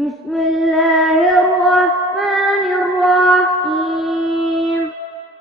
بسم الله الرحمن الرحيم.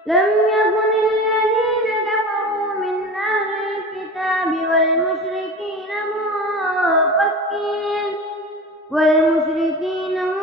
لم يكن الذين كفروا من أهل الكتاب والمشركين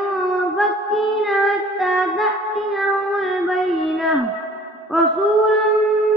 منفكين حتى تأتيهم البينة، رسول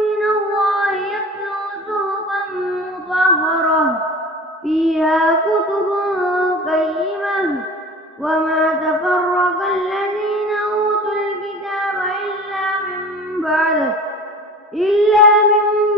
من الله يتلو صحفا مطهرة فيها كتب قيمة وما تفرق الذين أوتوا الكتاب إلا من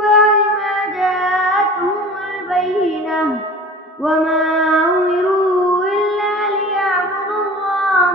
بعد ما جاءتهم البينة، وما أمروا إلا ليعبدوا الله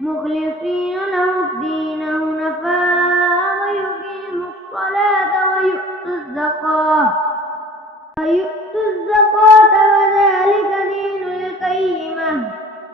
مخلصين له الدين حنفاء ويقيموا الصلاة ويؤتوا الزكاة وذلك دين القيمة.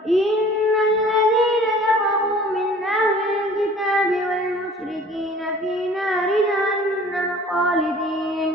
إن الذين كفروا من أهل الكتاب والمشركين في نار جهنم خالدين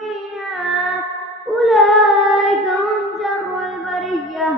فيها، أولئك هم شر البرية.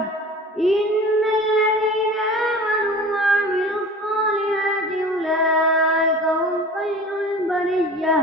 إن الذين آمنوا وعملوا الصالحات أولئك هم خير البرية،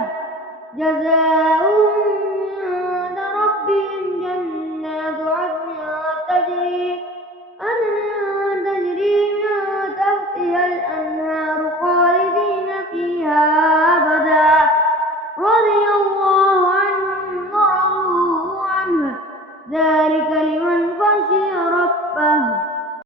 جزاؤهم